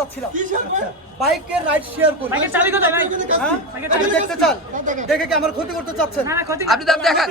যাচ্ছিলাম। বাইকের ride share করি। বাইকের চাবি কোথায় ভাই? হ্যাঁ? আপনি দেখতে চান? দেখে কি আমার ক্ষতি করতে চাচ্ছেন? না না ক্ষতি আপনি দেখান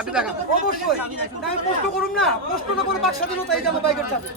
আপনি দেখান অবশ্যই। আমি প্রশ্ন করুম না। প্রশ্ন না করে বাক স্বাধীনতা, এই যে আমার বাইকের চাবি।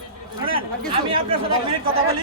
আমি আপনার সাথে এক মিনিট কথা বলি।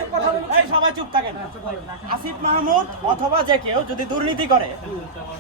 এই সবাই চুপ থাকেন। আসিফ মাহমুদ অথবা যে কেউ যদি দুর্নীতি করে,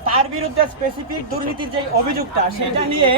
তার বিরুদ্ধে স্পেসিফিক দুর্নীতির যে অভিযোগটা সেটা নিয়ে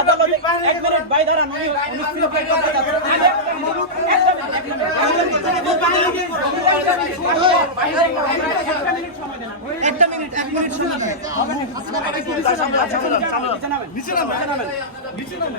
আদালতে এক মিনিট বাই দাঁড়ান, উনি স্পেসিফিক কথা যাচ্ছেন। একটা মিনিট সময় দেন। নিচে নামেন।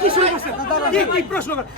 কি শুরু করছেন? কি প্রশ্ন করেন?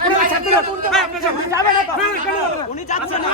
উনি যাচ্ছেন না।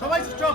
সবাই স্টপ।